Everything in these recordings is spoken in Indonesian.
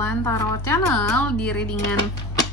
Bulan Tarot Channel. Di readingan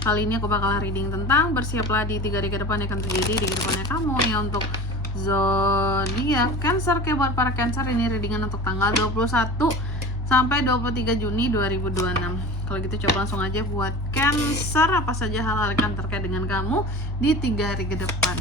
kali ini aku bakalan reading tentang bersiaplah di 3 hari ke depan yang akan terjadi di kehidupannya kamu ya untuk zodiak Cancer. Kayak buat para Cancer ini readingan untuk tanggal 21 sampai 23 Juni 2026. Kalau gitu coba langsung aja buat Cancer, apa saja hal-hal yang terkait dengan kamu di 3 hari ke depan.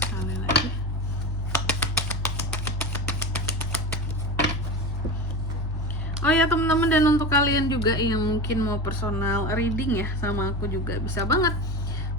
Sekali lagi. Oh ya teman-teman, dan untuk kalian juga yang mungkin mau personal reading ya sama aku juga bisa banget.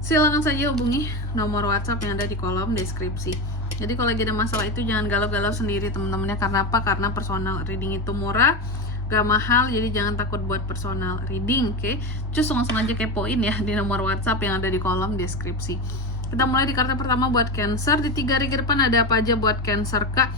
Silakan saja hubungi nomor WhatsApp yang ada di kolom deskripsi. Jadi kalau lagi ada masalah itu jangan galau-galau sendiri teman-temannya. Karena apa? Karena personal reading itu murah, gak mahal, jadi jangan takut buat personal reading, oke? Cus langsung aja kepoin ya di nomor WhatsApp yang ada di kolom deskripsi. Kita mulai di kartu pertama buat Cancer. Di 3 hari ke depan ada apa aja buat Cancer, Kak?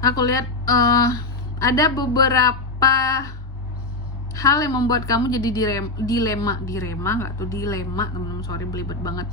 Aku lihat ada beberapa hal yang membuat kamu jadi dilema teman-teman, sorry belibet banget.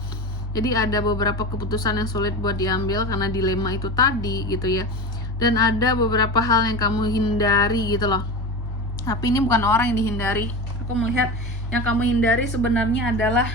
Jadi ada beberapa keputusan yang sulit buat diambil karena dilema itu tadi gitu ya. Dan ada beberapa hal yang kamu hindari gitu loh. Tapi ini bukan orang yang dihindari. Aku melihat yang kamu hindari sebenarnya adalah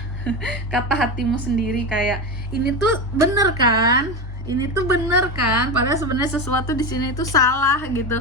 kata hatimu sendiri, kayak ini tuh bener kan? Ini tuh bener kan? Padahal sebenarnya sesuatu di sini itu salah gitu.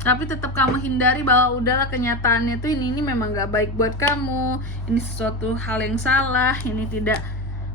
Tapi tetap kamu hindari bahwa udahlah, kenyataannya tuh ini memang gak baik buat kamu. Ini sesuatu hal yang salah, ini tidak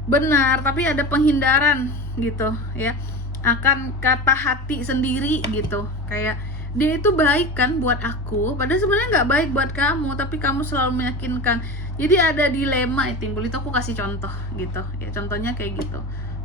benar, tapi ada penghindaran gitu ya akan kata hati sendiri gitu, kayak dia itu baik kan buat aku, padahal sebenarnya nggak baik buat kamu, tapi kamu selalu meyakinkan. Jadi ada dilema yang timbul itu. Aku kasih contoh gitu ya, contohnya kayak gitu,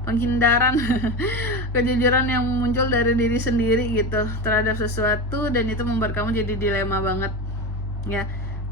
penghindaran kejujuran yang muncul dari diri sendiri gitu terhadap sesuatu, dan itu membuat kamu jadi dilema banget ya.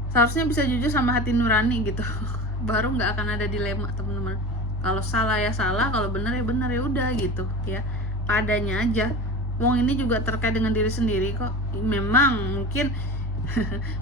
Seharusnya bisa jujur sama hati nurani gitu baru nggak akan ada dilema teman-teman. Kalau salah ya salah, kalau benar ya benar, ya udah gitu ya, padanya aja. Wong ini juga terkait dengan diri sendiri kok. Memang mungkin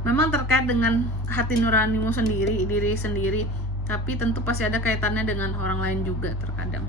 memang terkait dengan hati nuranimu sendiri, diri sendiri, tapi tentu pasti ada kaitannya dengan orang lain juga terkadang.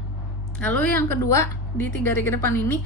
Lalu yang kedua, di 3 hari ke depan ini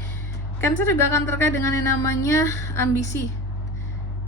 Cancer juga akan terkait dengan yang namanya ambisi.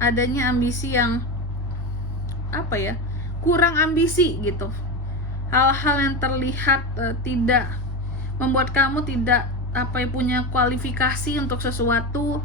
Adanya ambisi yang apa ya, kurang ambisi gitu. Hal-hal yang terlihat tidak membuat kamu tidak punya kualifikasi untuk sesuatu.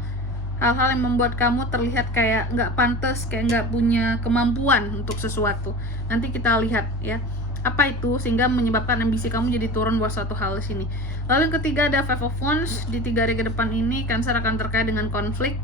Hal-hal yang membuat kamu terlihat kayak nggak pantas, kayak nggak punya kemampuan untuk sesuatu. Nanti kita lihat ya apa itu sehingga menyebabkan ambisi kamu jadi turun buat suatu hal di sini. Lalu yang ketiga ada Five of Wands. Di 3 hari ke depan ini Cancer akan terkait dengan konflik,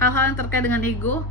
hal-hal yang terkait dengan ego,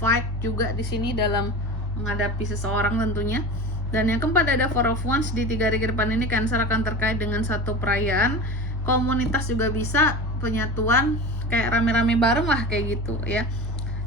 fight juga di sini dalam menghadapi seseorang tentunya. Dan yang keempat ada Four of Wands. Di 3 hari ke depan ini Cancer akan terkait dengan satu perayaan, komunitas juga bisa, penyatuan, kayak rame-rame bareng lah kayak gitu ya.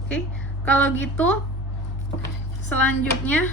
Oke, kalau gitu selanjutnya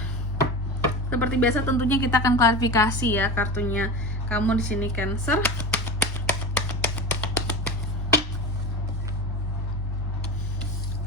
seperti biasa tentunya kita akan klarifikasi ya kartunya kamu di sini Cancer.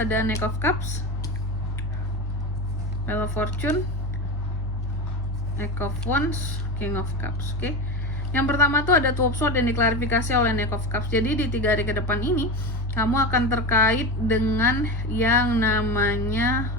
Ada Knight of Cups, Wheel of Fortune, Knight of Wands, King of Cups. Oke. Yang pertama tuh ada Two of Swords yang diklarifikasi oleh Knight of Cups. Jadi di 3 hari ke depan ini kamu akan terkait dengan yang namanya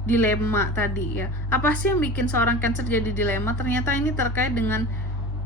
dilema tadi ya. Apa sih yang bikin seorang Cancer jadi dilema? Ternyata ini terkait dengan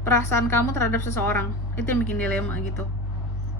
perasaan kamu terhadap seseorang. Itu yang bikin dilema gitu.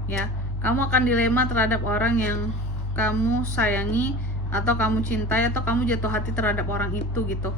Ya, kamu akan dilema terhadap orang yang kamu sayangi atau kamu cintai atau kamu jatuh hati terhadap orang itu gitu.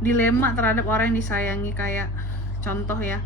Dilema terhadap orang yang disayangi, kayak contoh ya,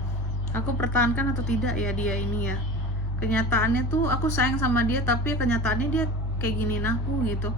aku pertahankan atau tidak ya dia ini ya. Kenyataannya tuh aku sayang sama dia, tapi kenyataannya dia kayak giniin aku gitu.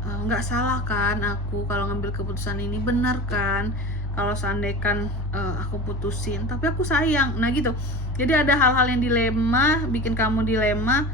Nggak salah kan aku kalau ngambil keputusan ini, benar kan kalau seandainya aku putusin, tapi aku sayang. Nah gitu. Jadi ada hal-hal yang dilema, bikin kamu dilema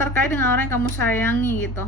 terkait dengan orang yang kamu sayangi gitu.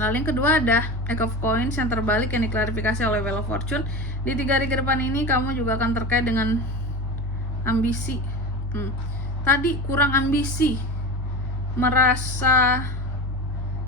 Lalu yang kedua ada Eight of Coins yang terbalik yang diklarifikasi oleh Wheel of Fortune. Di 3 hari ke depan ini kamu juga akan terkait dengan ambisi. Tadi kurang ambisi, merasa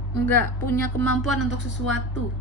nggak punya kemampuan untuk sesuatu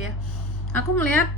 ya. Aku melihat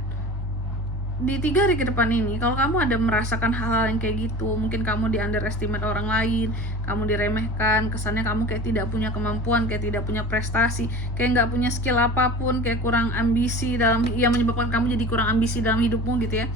di 3 hari ke depan ini, kalau kamu ada merasakan hal-hal yang kayak gitu, mungkin kamu di underestimate orang lain, kamu diremehkan, kesannya kamu kayak tidak punya kemampuan, kayak tidak punya prestasi, kayak nggak punya skill apapun, kayak kurang ambisi yang menyebabkan kamu jadi kurang ambisi dalam hidupmu gitu ya,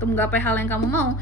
untuk menggapai hal yang kamu mau.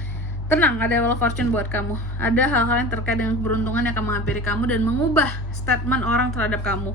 Tenang, ada Wheel of Fortune buat kamu. Ada hal-hal yang terkait dengan keberuntungan yang akan menghampiri kamu dan mengubah statement orang terhadap kamu,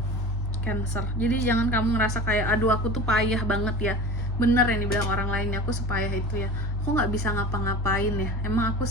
Cancer. Jadi jangan kamu ngerasa kayak, aduh aku tuh payah banget ya. Bener yang dibilang orang lain, aku sepayah itu ya, aku nggak bisa ngapa-ngapain ya, emang aku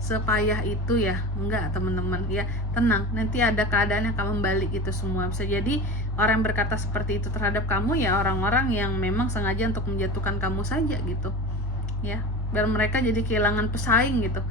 sepayah itu ya. Enggak teman-teman ya, tenang, nanti ada keadaan yang akan membalik itu semua. Bisa jadi orang yang berkata seperti itu terhadap kamu ya orang-orang yang memang sengaja untuk menjatuhkan kamu saja gitu ya, biar mereka jadi kehilangan pesaing gitu.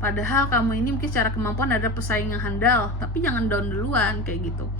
Padahal kamu ini mungkin secara kemampuan ada pesaing yang handal, tapi jangan down duluan kayak gitu.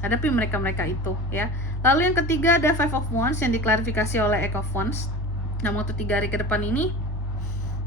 Hadapi mereka itu ya. Lalu yang ketiga ada Five of Wands yang diklarifikasi oleh Eight of Wands. Nah, waktu 3 hari ke depan ini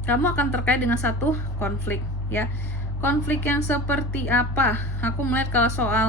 kamu akan terkait dengan satu konflik ya. Konflik yang seperti apa? Aku melihat kalau soal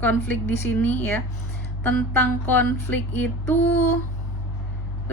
konflik di sini ya, tentang konflik itu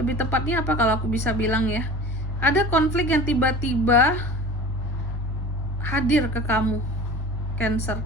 lebih tepatnya apa kalau aku bisa bilang ya, ada konflik yang tiba-tiba hadir ke kamu, Cancer.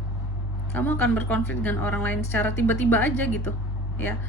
Kamu akan berkonflik dengan orang lain secara tiba-tiba aja gitu ya.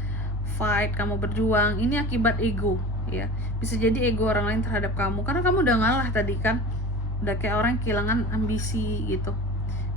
Fight, kamu berjuang, ini akibat ego ya. Bisa jadi ego orang lain terhadap kamu, karena kamu udah ngalah tadi kan, udah kayak orang kehilangan ambisi gitu.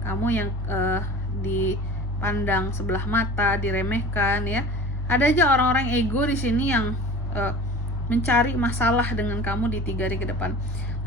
Kamu yang dipandang sebelah mata, diremehkan ya. Ada aja orang-orang ego di sini yang mencari masalah dengan kamu di 3 hari ke depan.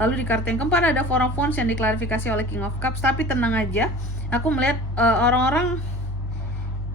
Lalu di kartu yang keempat ada Four of Wands yang diklarifikasi oleh King of Cups. Tapi tenang aja, aku melihat orang-orang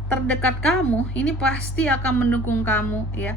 terdekat kamu ini pasti akan mendukung kamu ya,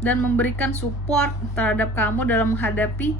dan memberikan support terhadap kamu dalam menghadapi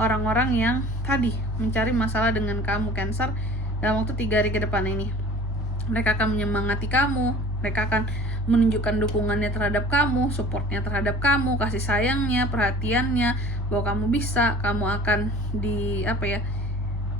orang-orang yang tadi mencari masalah dengan kamu, Cancer, dalam waktu 3 hari ke depan ini. Mereka akan menyemangati kamu, mereka akan menunjukkan dukungannya terhadap kamu, supportnya terhadap kamu, kasih sayangnya, perhatiannya, bahwa kamu bisa, kamu akan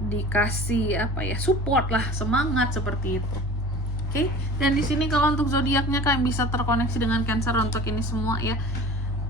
dikasih support lah, semangat seperti itu. Oke, dan di sini kalau untuk zodiaknya kalian bisa terkoneksi dengan Cancer untuk ini semua ya.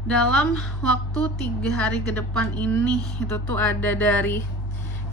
Dalam waktu 3 hari ke depan ini itu tuh ada dari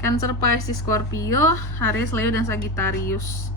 Cancer, Pisces, Scorpio, Aries, Leo, dan Sagittarius.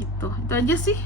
Gitu. Itu aja sih.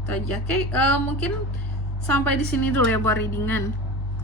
Itu aja. Oke, mungkin sampai di sini dulu ya buat readingan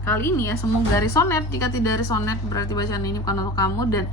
kali ini ya. Semoga resonate. Jika tidak resonate berarti bacaan ini bukan untuk kamu, dan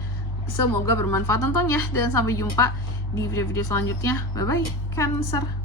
semoga bermanfaat tentunya. Dan sampai jumpa di video-video selanjutnya. Bye bye, Cancer.